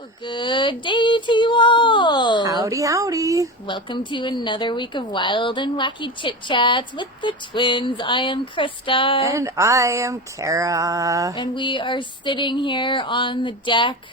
Well, good day to you all. Howdy, howdy. Welcome to another week of wild and wacky chit chats with the twins. I am Krista. And I am Kara. And we are sitting here on the deck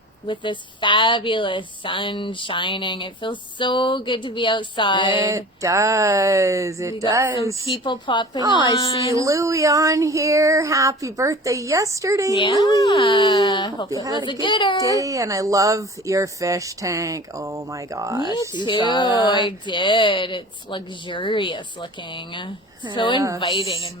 with this fabulous sun shining. It feels so good to be outside. It does. We got some people popping on. I see Louie on here. Happy birthday yesterday, Yeah. Louie. Hope you it had was a a good gooder. day, and I love your fish tank. Oh my gosh. Me You too. saw that? I did. It's luxurious looking. So Yes. inviting and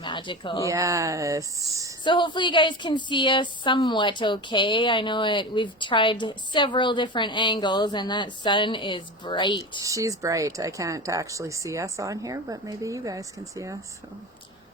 magical. Yes. So hopefully you guys can see us somewhat okay. I know we've tried several different angles and that sun is bright. She's bright. I can't actually see us on here, but maybe you guys can see us.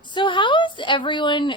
So how is everyone,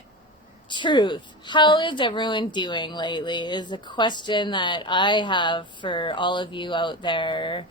how is everyone doing lately is a question that I have for all of you out there.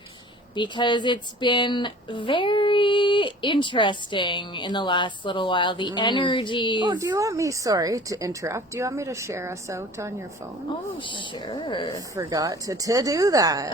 Because it's been very interesting in the last little while. The energies. Oh, do you want me, sorry to interrupt, do you want me to share us out on your phone? Oh, sure. Forgot to do that.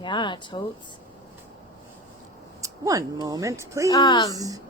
Yeah, totes. One moment, please.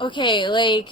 Okay,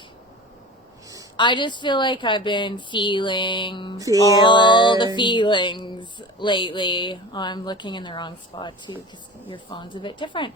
I just feel like I've been feeling all the feelings lately. Oh, I'm looking in the wrong spot too because your phone's a bit different.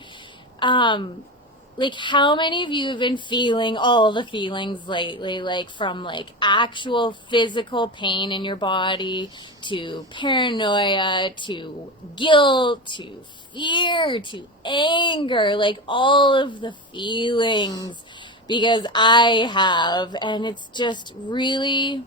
How many of you have been feeling all the feelings lately? From actual physical pain in your body to paranoia to guilt to fear to anger, all of the feelings. Because I have, and it's just really,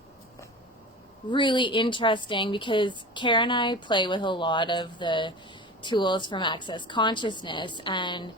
really interesting because Kara and I play with a lot of the tools from Access Consciousness, and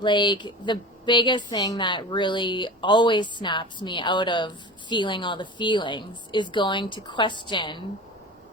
the biggest thing that really always snaps me out of feeling all the feelings is going to question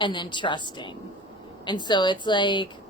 and then trusting. And so it's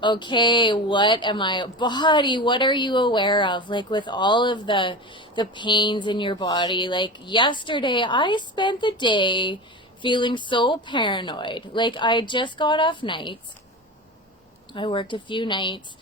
okay, what am I, body, what are you aware of? With all of the pains in your body. Yesterday, I spent the day feeling so paranoid. I just got off nights. I worked a few nights.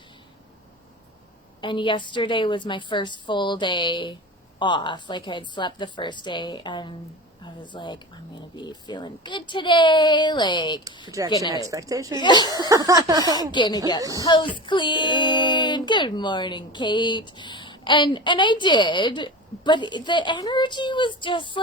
And yesterday was my first full day off. I had slept the first day and I was I'm going to be feeling good today, projection expectations. Gonna get the house clean. Good morning, Kate. And I did, but the energy was just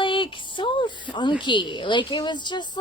so funky. It was just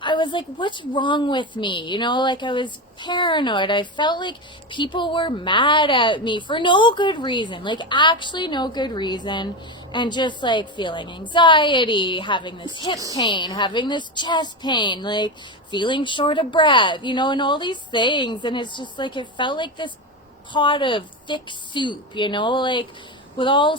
I was what's wrong with me? I was paranoid. I felt people were mad at me for no good reason. Actually no good reason. And just feeling anxiety, having this hip pain, having this chest pain, feeling short of breath, and all these things. And it's just it felt this pot of thick soup, with all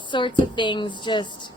sorts of things just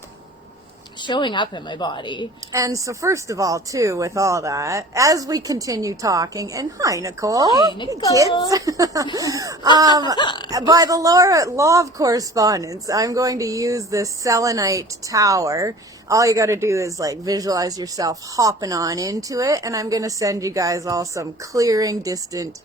showing up in my body. And so first of all, too, with all that, as we continue talking, and hi, Nicole. Hi, Nicole. Kids. By the law of correspondence, I'm going to use this selenite tower. All you got to do is visualize yourself hopping on into it, and I'm going to send you guys all some clearing distant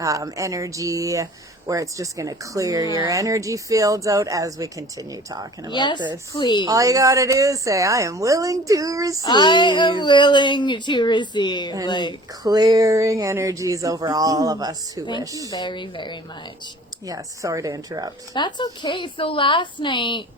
energy, where it's just going to clear your energy fields out as we continue talking about this. Yes, please. All you got to do is say, I am willing to receive. I am willing to receive. And clearing energies over all of us who wish. Thank you very, very much. Yes, sorry to interrupt. That's okay. So last night,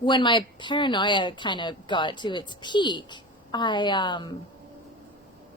when my paranoia kind of got to its peak, I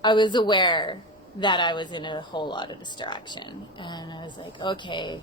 was aware that I was in a whole lot of distraction. And I was okay,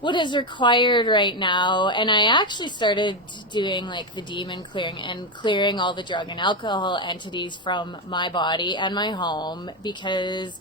what is required right now? And I actually started doing the demon clearing and clearing all the drug and alcohol entities from my body and my home, because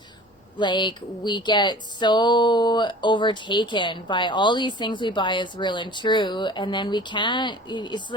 we get so overtaken by all these things we buy as real and true, and then you just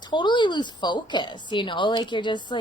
totally lose focus, you're just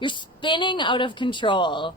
you're spinning out of control.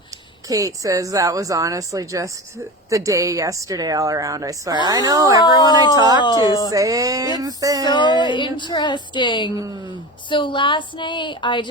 Kate says that was honestly just the day yesterday all around, I swear. I know, everyone I talk to, same it's thing. So interesting. So last night, I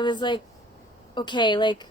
was okay, like,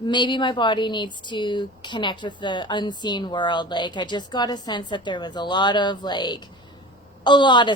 maybe my body needs to connect with the unseen world. Like, I just got a sense that there was a lot of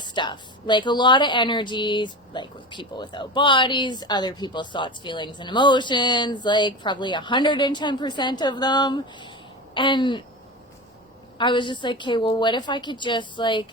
stuff, like a lot of energies, like with people without bodies, other people's thoughts, feelings, and emotions, like probably 110% of them. And I was just like, okay, well, what if I could just like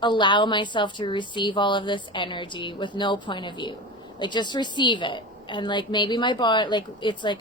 allow myself to receive all of this energy with no point of view, like just receive it. And like maybe my body, like it's like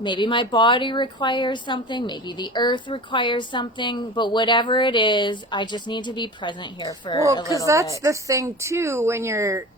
maybe my body requires something, maybe the earth requires something, but whatever it is, I just need to be present here for a little bit. Well, because that's the thing too, when you're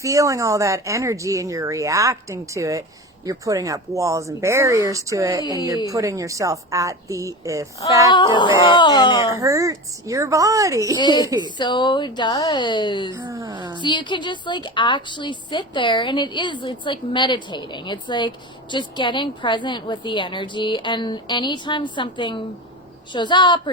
feeling all that energy and you're reacting to it, you're putting up walls and barriers to it, and you're putting yourself at the effect of it, and it hurts your body. It so does. So you can just like actually sit there, and it's like meditating. It's like just getting present with the energy, and anytime something shows up or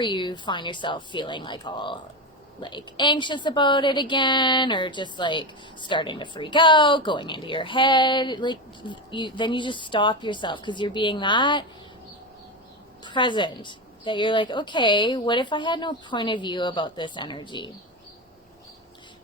you find yourself feeling like all like anxious about it again, or just like starting to freak out, going into your head, like then you just stop yourself, because you're being that present that you're like, okay, what if I had no point of view about this energy?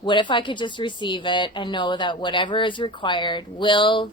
What if I could just receive it and know that whatever is required will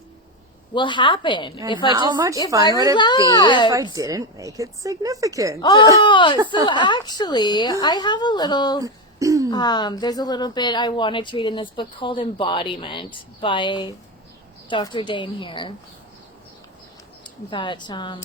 happen? And how much fun would it be if I didn't make it significant? Oh, so actually, I have a little there's a little bit I wanted to read in this book called Embodiment by Dr. Dane here that I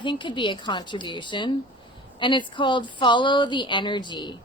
think could be a contribution. And it's called Follow the Energy.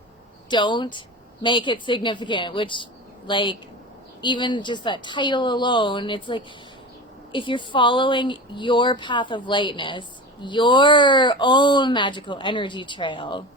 Don't make it significant, which, like, even just that title alone, it's like, if you're following your path of lightness, your own magical energy trail,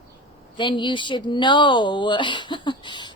then you should know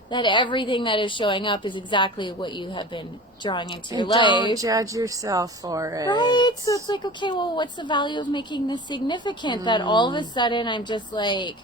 that everything that is showing up is exactly what you have been drawing into your life. Don't judge yourself for it. Right? So it's like, okay, well, what's the value of making this significant? That all of a sudden I'm just like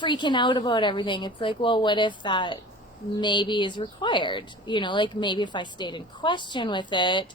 freaking out about everything. It's like, well, what if that maybe is required? You know, like maybe if I stayed in question with it,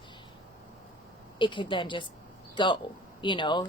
it could then just go. You know,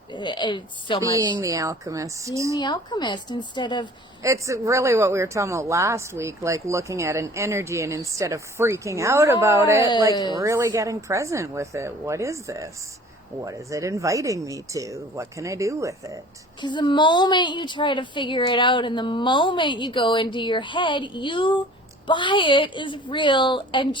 it's so much being the alchemist. Being the alchemist instead of... It's really what we were talking about last week, like looking at an energy and instead of freaking out about it, like really getting present with it. What is this? What is it inviting me to? What can I do with it? Because the moment you try to figure it out and the moment you go into your head, you buy it as real and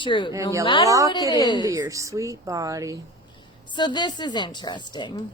true. And no you matter lock what it is. into your sweet body. So this is interesting.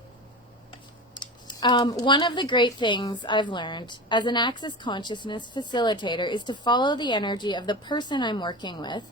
One of the great things I've learned as an Access Consciousness facilitator is to follow the energy of the person I'm working with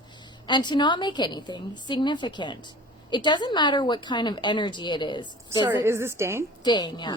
and to not make anything significant. It doesn't matter what kind of energy it is. Sorry, is this Dane? Dane, yeah.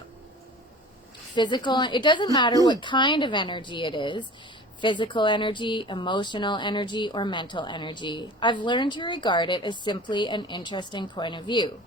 Physical, it doesn't matter what kind of energy it is. Physical energy, emotional energy, or mental energy. I've learned to regard it as simply an interesting point of view.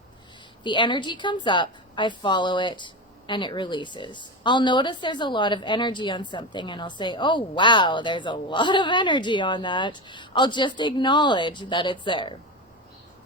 The energy comes up, I follow it, and it releases. I'll notice there's a lot of energy on something, and I'll say, oh wow, there's a lot of energy on that. I'll just acknowledge that it's there.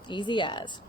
Easy as.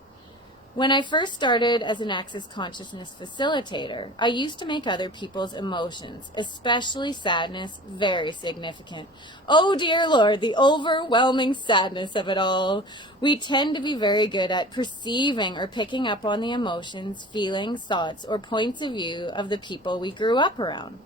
When I first started as an Access Consciousness facilitator, I used to make other people's emotions, especially sadness, very significant. Oh dear Lord, the overwhelming sadness of it all. We tend to be very good at perceiving or picking up on the emotions, feelings, thoughts, or points of view of the people we grew up around.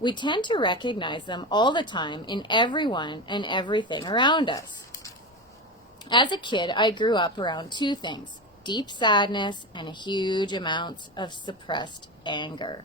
We tend to recognize them all the time in everyone and everything around us. As a kid, I grew up around two things: deep sadness and huge amounts of suppressed anger.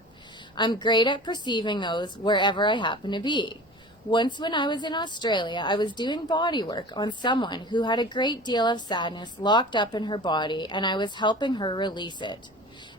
I'm great at perceiving those wherever I happen to be. Once when I was in Australia, I was doing body work on someone who had a great deal of sadness locked up in her body, and I was helping her release it.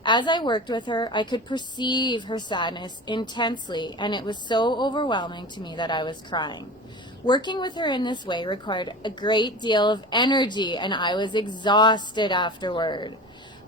As I worked with her, I could perceive her sadness intensely, and it was so overwhelming to me that I was crying. Working with her in this way required a great deal of energy, and I was exhausted afterward.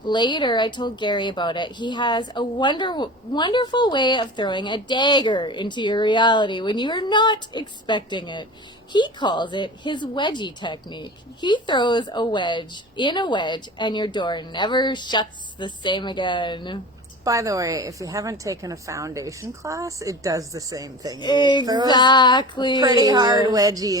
Later, I told Gary about it. He has a wonderful way of throwing a dagger into your reality when you are not expecting it. He calls it his wedgie technique. He throws a wedge in a wedge, and your door never shuts the same again. By the way, if you haven't taken a foundation class, it does the same thing. It Exactly. throws a pretty hard wedgie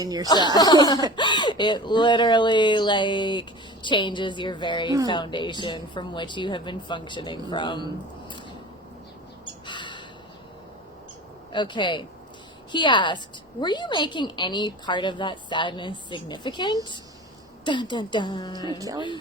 in your side. It literally, like, changes your very foundation from which you have been functioning from. Okay. He asked, were you making any part of that sadness significant? Dun, dun, dun.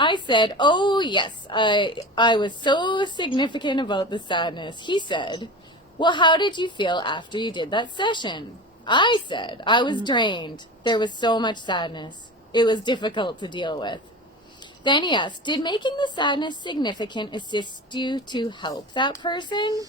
I said, oh, yes, I was so significant about the sadness. He said, well, how did you feel after you did that session? I said, I was drained. There was so much sadness. It was difficult to deal with. Then he asked, did making the sadness significant assist you to help that person?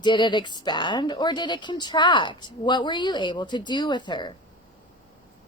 Did it expand or did it contract? What were you able to do with her?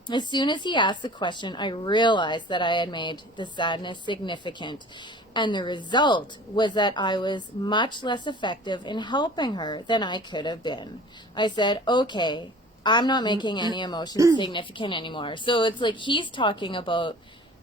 As soon as he asked the question, I realized that I had made the sadness significant, and the result was that I was much less effective in helping her than I could have been. I said, okay, I'm not making any emotions significant anymore. So it's like he's talking about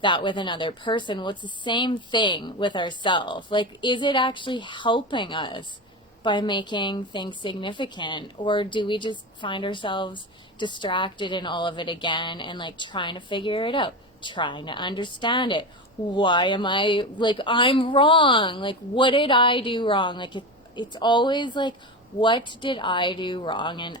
that with another person. Well, it's the same thing with ourselves. Like, is it actually helping us by making things significant, or do we just find ourselves distracted in all of it again and like trying to figure it out, trying to understand it? Why am I like, I'm wrong? Like, what did I do wrong? Like, it's always like, what did I do wrong? And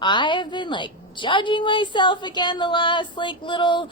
I have been like judging myself again the last like little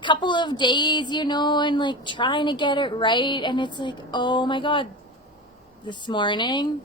couple of days, you know, and like trying to get it right. And it's like, oh my God, this morning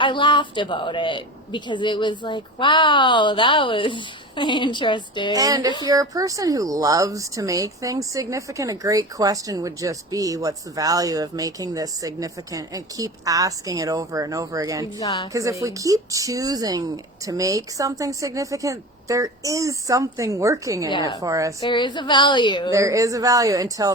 I laughed about it because it was like, wow, that was interesting. And if you're a person who loves to make things significant, a great question would just be, what's the value of making this significant? And keep asking it over and over again. Exactly. Because if we keep choosing to make something significant, there is something working in it for us. There is a value. There is a value until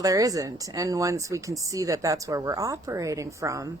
there isn't. And once we can see that that's where we're operating from,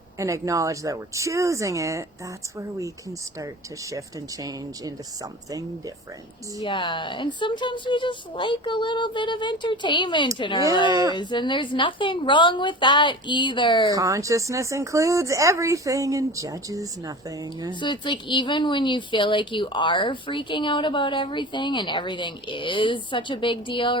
and acknowledge that we're choosing it, that's where we can start to shift and change into something different. Yeah, and sometimes we just like a little bit of entertainment in our lives, and there's nothing wrong with that either. Consciousness includes everything and judges nothing. So it's like, even when you feel like you are freaking out about everything, and everything is such a big deal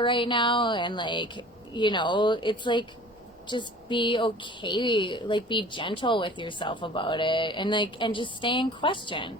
right now, and like, you know, it's like, just be okay, like be gentle with yourself about it, and like, and just stay in question.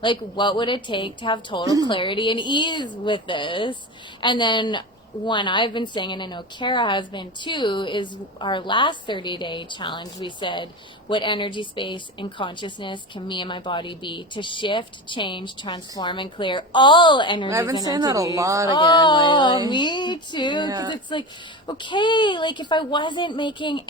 Like, what would it take to have total clarity and ease with this? And then one I've been saying, and I know Kara has been too, is our last 30-day challenge. We said, what energy, space, and consciousness can me and my body be to shift, change, transform, and clear all energies? I've been and saying that a entities. lot again lately. Me too, because it's like, okay, like if I wasn't making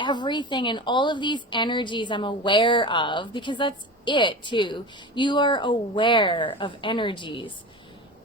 everything and all of these energies I'm aware of, because that's it too. You are aware of energies,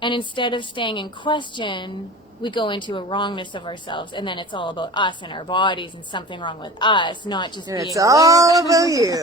and instead of staying in question, we go into a wrongness of ourselves, and then it's all about us and our bodies and something wrong with us, not just being It's all about you.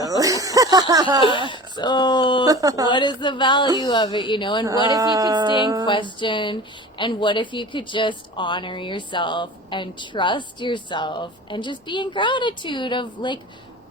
So what is the value of it, you know? And what if you could stay in question, and what if you could just honor yourself and trust yourself and just be in gratitude of like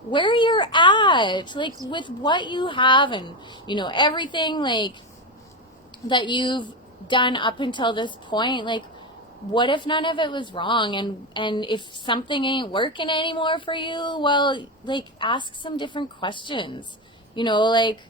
where you're at, like with what you have, and you know, everything like that you've done up until this point. Like, what if none of it was wrong? And if something ain't working anymore for you, well, like, ask some different questions. You know, like,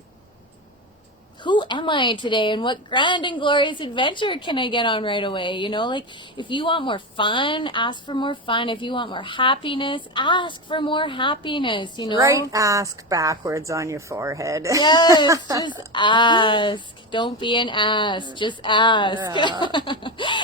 who am I today, and what grand and glorious adventure can I get on right away? You know, like, if you want more fun, ask for more fun. If you want more happiness, ask for more happiness, you know? Right, ask backwards on your forehead. Yes, just ask. Don't be an ass. Just ask. Yeah.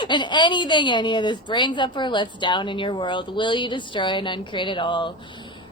And anything any of this brings up or lets down in your world, will you destroy and uncreate it all?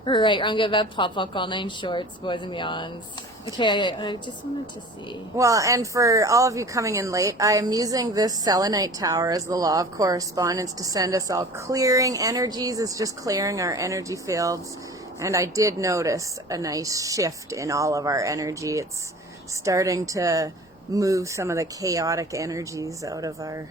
Right, I'm gonna bet pop up all nine shorts, boys and beyonds. Okay, I just wanted to see. Well, and for all of you coming in late, I am using this selenite tower as the law of correspondence to send us all clearing energies. It's just clearing our energy fields. And I did notice a nice shift in all of our energy. It's starting to move some of the chaotic energies out of our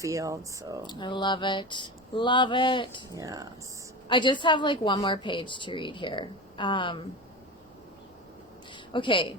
field. So I love it. Love it. yes. I just have like one more page to read here. Okay.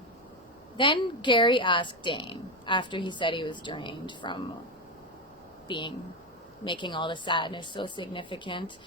Then Gary asked Dane, after he said he was drained from making all the sadness so significant.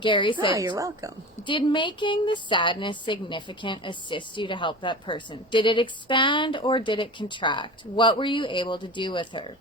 Gary said, Oh, you're welcome. did making the sadness significant assist you to help that person? Did it expand or did it contract? What were you able to do with her?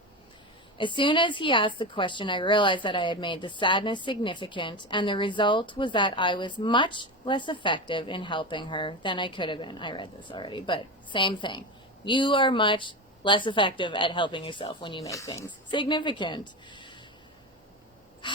As soon as he asked the question, I realized that I had made the sadness significant, and the result was that I was much less effective in helping her than I could have been. I read this already, but same thing. You are much less effective at helping yourself when you make things significant.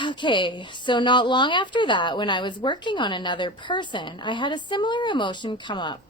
Okay, so not long after that, when I was working on another person, I had a similar emotion come up.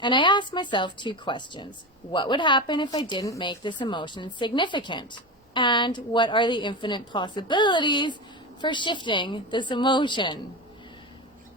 And I asked myself 2 questions. What would happen if I didn't make this emotion significant? And what are the infinite possibilities for shifting this emotion?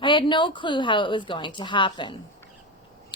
I had no clue how it was going to happen.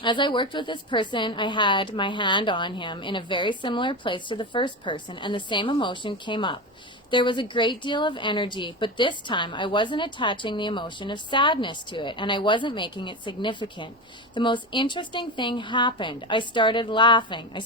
As I worked with this person, I had my hand on him in a very similar place to the first person, and the same emotion came up. There was a great deal of energy, but this time I wasn't attaching the emotion of sadness to it, and I wasn't making it significant. The most interesting thing happened. I started laughing. And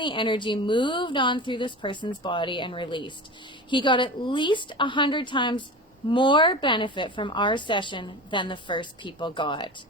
the energy moved on through this person's body and released. He got at least 100 times more benefit from our session than the first people got.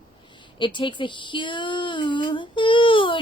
It takes a huge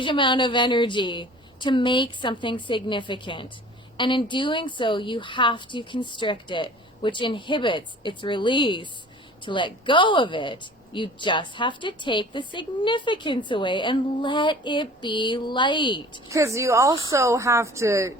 amount of energy to make something significant. And in doing so, you have to constrict it, which inhibits its release. To let go of it, you just have to take the significance away and let it be light. Because you also have to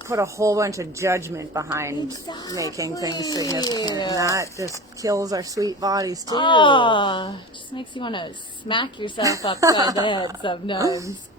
put a whole bunch of judgment behind making things significant. And that just kills our sweet bodies too. Oh, just makes you want to smack yourself upside the head sometimes.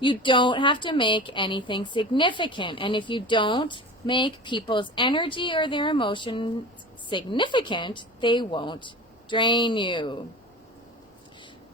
You don't have to make anything significant. And if you don't make people's energy or their emotions significant, they won't drain you.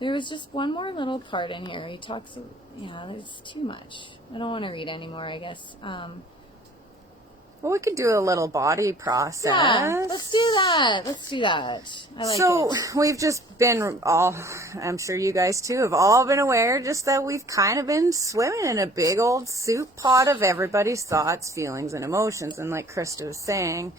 There was just one more little part in here. He talks, there's too much. I don't want to read anymore, I guess. Well, we could do a little body process. Yeah, let's do that. I like it. We've just been I'm sure you guys too have all been aware just that we've kind of been swimming in a big old soup pot of everybody's thoughts, feelings, and emotions. And like Krista was saying,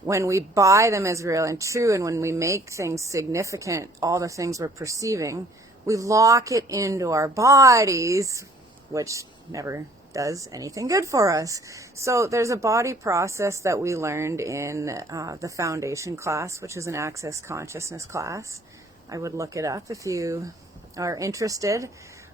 when we buy them as real and true, and when we make things significant, all the things we're perceiving, we lock it into our bodies, which never does anything good for us. So there's a body process that we learned in the foundation class, which is an Access Consciousness class. I would look it up if you are interested.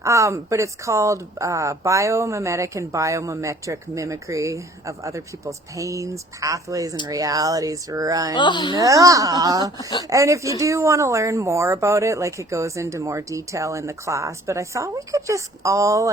But it's called biomimetic and biomimetric mimicry of other people's pains, pathways, and realities. Run. And if you do want to learn more about it, like it goes into more detail in the class, but I thought we could just all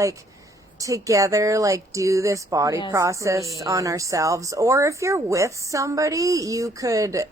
together do this body process on ourselves. Or if you're with somebody, you could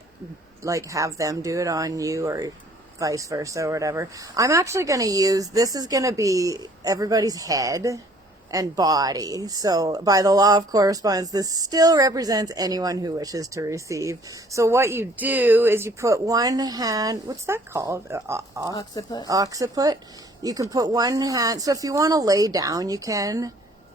have them do it on you, or vice versa, or whatever. I'm actually going to use, this is going to be everybody's head and body. So by the law of correspondence, this still represents anyone who wishes to receive. So what you do is you put one hand, what's that called? Occiput. Occiput. You can put one hand, so if you want to lay down, you can,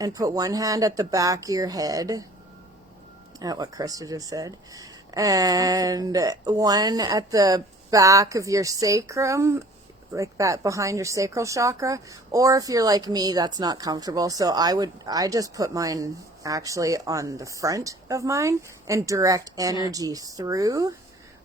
and put one hand at the back of your head, at what Krista just said, and one at the back of your sacrum, like that behind your sacral chakra. Or if you're like me, that's not comfortable, so I just put mine actually on the front of mine and direct energy through.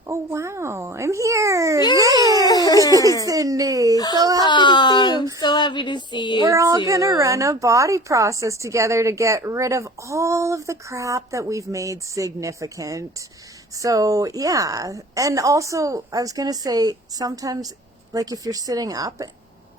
Oh, wow. I'm here. Yay! Yay, Cindy. So happy Aw, to see I'm you. so happy to see you. We're all too. going to run a body process together to get rid of all of the crap that we've made significant. So, yeah. And also, I was going to say, sometimes, like if you're sitting up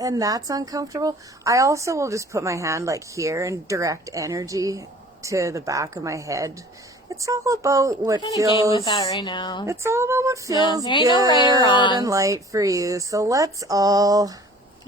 and that's uncomfortable, I also will just put my hand like here and direct energy to the back of my head. It's all about what I'm kinda game with feels. that right now. It's all about what feels there ain't good no right or wrong. and light for you. So let's all.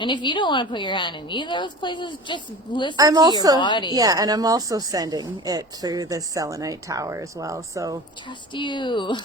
And if you don't want to put your hand in either of those places, just listen I'm to also your body. yeah, and I'm also sending it through the selenite tower as well. So Trust you.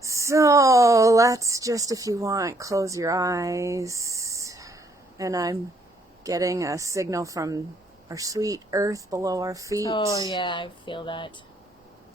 so let's just, if you want, close your eyes. And I'm getting a signal from our sweet earth below our feet. Oh yeah, I feel that.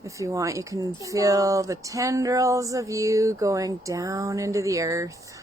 If you want, you can feel the tendrils of you going down into the earth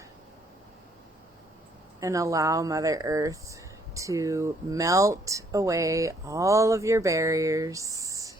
and allow Mother Earth to melt away all of your barriers.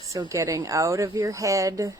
So getting out of your head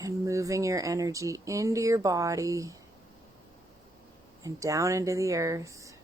and moving your energy into your body and down into the earth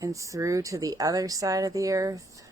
and through to the other side of the earth.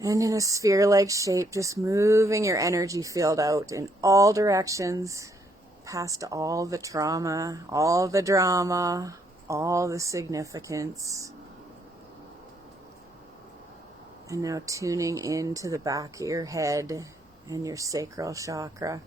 And in a sphere-like shape, just moving your energy field out in all directions, past all the trauma, all the drama, all the significance. And now tuning into the back of your head and your sacral chakra.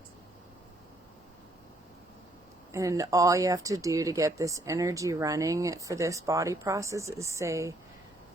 And all you have to do to get this energy running for this body process is say,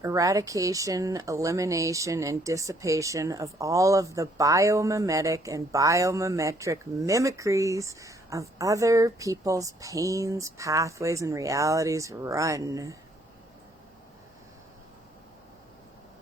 eradication, elimination, and dissipation of all of the biomimetic and biomimetric mimicries of other people's pains, pathways, and realities run.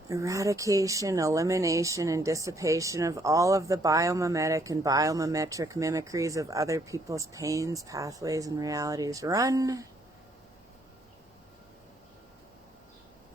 Eradication, elimination, and dissipation of all of the biomimetic and biomimetric mimicries of other people's pains, pathways, and realities run.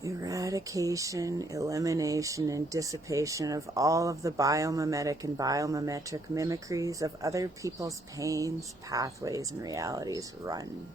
Eradication, elimination, and dissipation of all of the biomimetic and biomimetric mimicries of other people's pains, pathways, and realities run.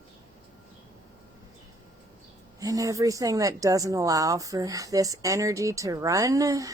And everything that doesn't allow for this energy to run,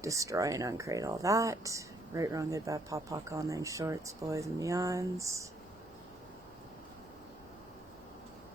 destroy and uncreate all that. Right, wrong, good, bad, pop, poc, all nine shorts, boys and beyonds.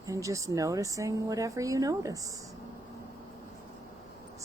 And just noticing whatever you notice.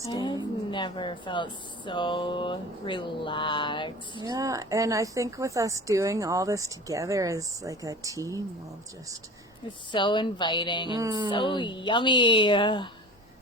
I've never felt so relaxed. Yeah, and I think with us doing all this together as like a team, we'll just... It's so inviting and so yummy.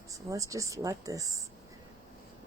So let's just let this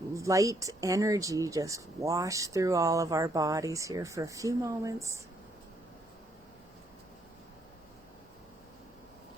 light energy just wash through all of our bodies here for a few moments.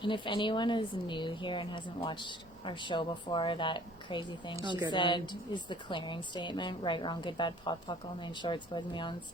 And if anyone is new here and hasn't watched our show before, that crazy thing she said is the clearing statement. Right, wrong, good, bad, pot, puck, all nine shorts, boys and beyonds.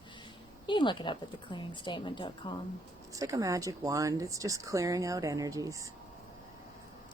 You can look it up at theclearingstatement.com. It's like a magic wand. It's just clearing out energies.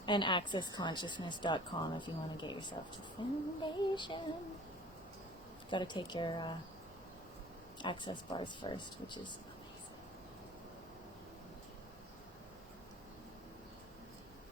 And accessconsciousness.com if you want to get yourself to foundation. You've got to take your access bars first, which is amazing.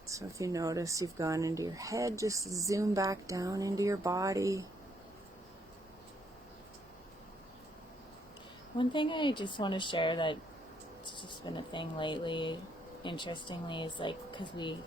So if you notice you've gone into your head, just zoom back down into your body. One thing I just want to share that it's just been a thing lately, interestingly, is like, because we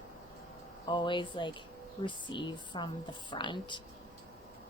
always like receive from the front,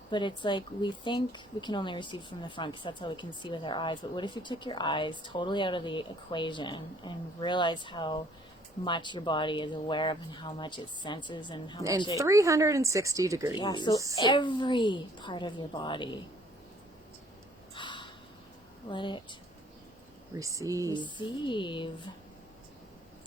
but it's like we think we can only receive from the front because that's how we can see with our eyes. But what if you took your eyes totally out of the equation and realize how much your body is aware of and how much it senses and how much in 360 degrees. Yeah, so every part of your body, let it receive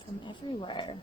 from everywhere.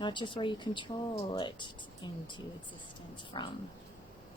Not just where you control it into existence from.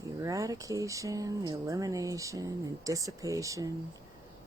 Eradication, elimination, and dissipation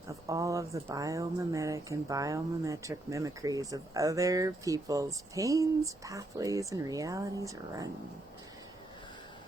of all of the biomimetic and biomimetric mimicries of other people's pains, pathways, and realities run.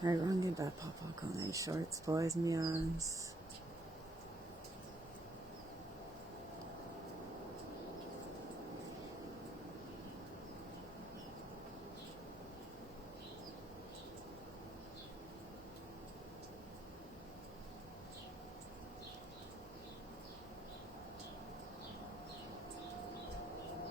Right, run good bad pop all night shorts, boys and beyonds.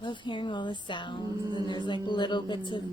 Love hearing all the sounds, and there's like little bits of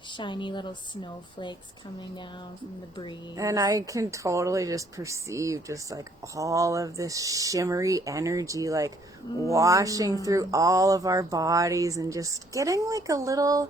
shiny little snowflakes coming down from the breeze. And I can totally just perceive just like all of this shimmery energy like washing through all of our bodies and just getting like a little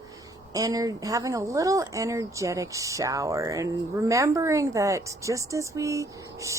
having a little energetic shower, and remembering that just as we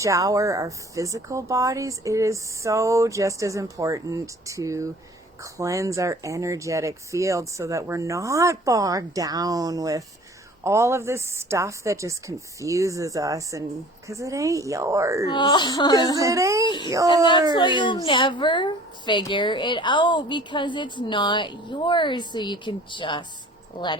shower our physical bodies, it is so just as important to cleanse our energetic field so that we're not bogged down with all of this stuff that just confuses us, and because it ain't yours. Because it ain't yours. And that's why you'll never figure it out, because it's not yours, so you can just let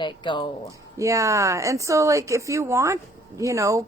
it go. Yeah, and so like if you want,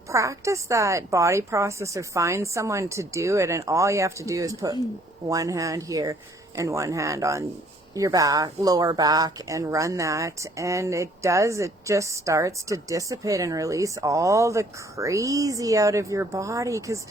practice that body process or find someone to do it, and all you have to do is put one hand here and one hand on your back, lower back, and run that, and it just starts to dissipate and release all the crazy out of your body. Because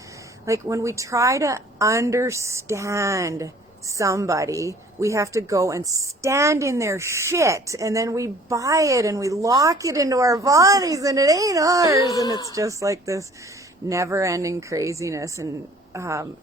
like when we try to understand somebody, we have to go and stand in their shit, and then we buy it and we lock it into our bodies, and it ain't ours, and it's just like this never-ending craziness. And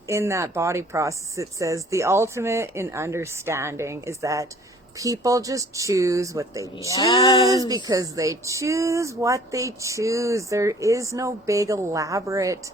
in that body process, it says the ultimate in understanding is that people just choose what they choose because they choose what they choose. There is no big elaborate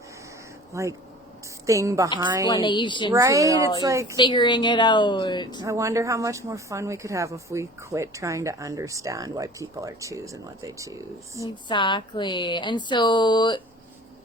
like thing behind explanation, right? To it all. It's You're like figuring it out. I wonder how much more fun we could have if we quit trying to understand why people are choosing what they choose. Exactly. And so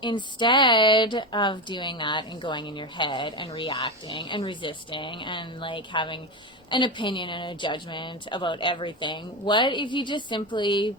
instead of doing that and going in your head and reacting and resisting and like having an opinion and a judgment about everything, what if you just simply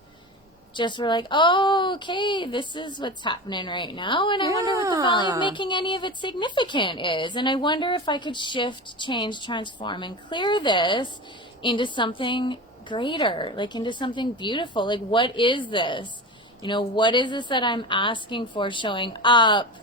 just were like, oh, okay, this is what's happening right now, and I wonder what the value of making any of it significant is, and I wonder if I could shift, change, transform, and clear this into something greater, like into something beautiful. Like, what is this? What is this that I'm asking for showing up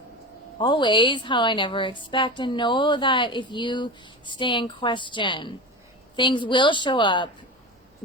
always how I never expect? And know that if you stay in question, things will show up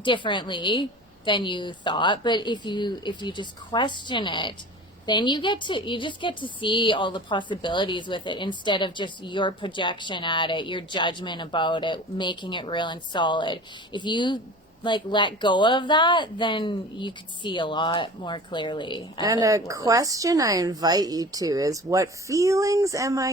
differently than you thought. But if you just question it, then you just get to see all the possibilities with it, instead of just your projection at it, your judgment about it, making it real and solid. If you let go of that, then you could see a lot more clearly. And a question I invite you to is, what feelings am I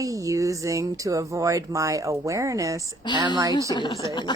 using to avoid my awareness am I choosing?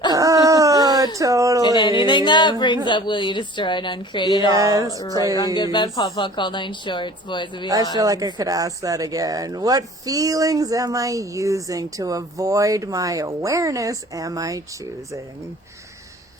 Oh, totally. And anything that brings up, will you destroy and uncreate it all? Yes, Right, wrong, good, bad, please. pop, call 9 shorts, boys and I feel like I could ask that again. What feelings am I using to avoid my awareness am I choosing?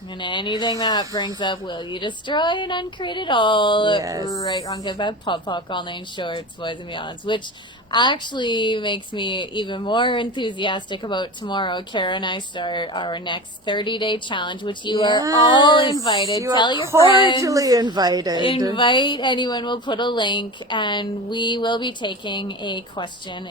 And anything that brings up, will you destroy and uncreate it all? Yes. Right, wrong, good, bad, pop, pop, all nine shorts, boys and beyonds, which actually makes me even more enthusiastic about tomorrow. Kara and I start our next 30-day challenge, which you are all invited. You Tell are your cordially friends. invited. Invite anyone. We'll put a link, and we will be taking a question,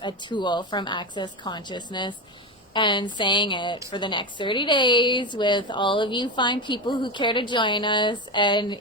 a tool from Access Consciousness, and saying it for the next 30 days with all of you fine people who care to join us. And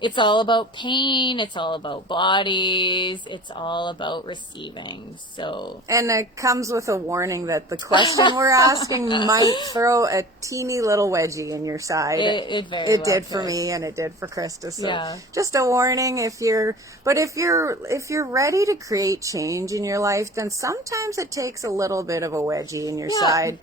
it's all about pain, it's all about bodies, it's all about receiving. So, and it comes with a warning that the question we're asking might throw a teeny little wedgie in your side. it very well did for could. me, and it did for Krista. So Yeah. just a warning, if you're ready to create change in your life, then sometimes it takes a little bit of a wedgie in your side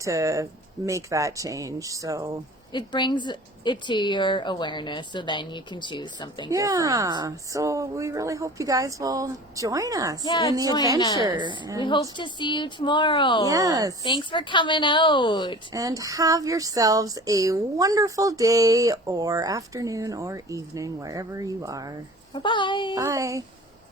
to make that change. So it brings it to your awareness, so then you can choose something different. yeah, so we really hope you guys will join us Yeah, in the join adventure. us. And We hope to see you tomorrow. Yes. Thanks for coming out. And have yourselves a wonderful day or afternoon or evening, wherever you are. Bye-bye. Bye.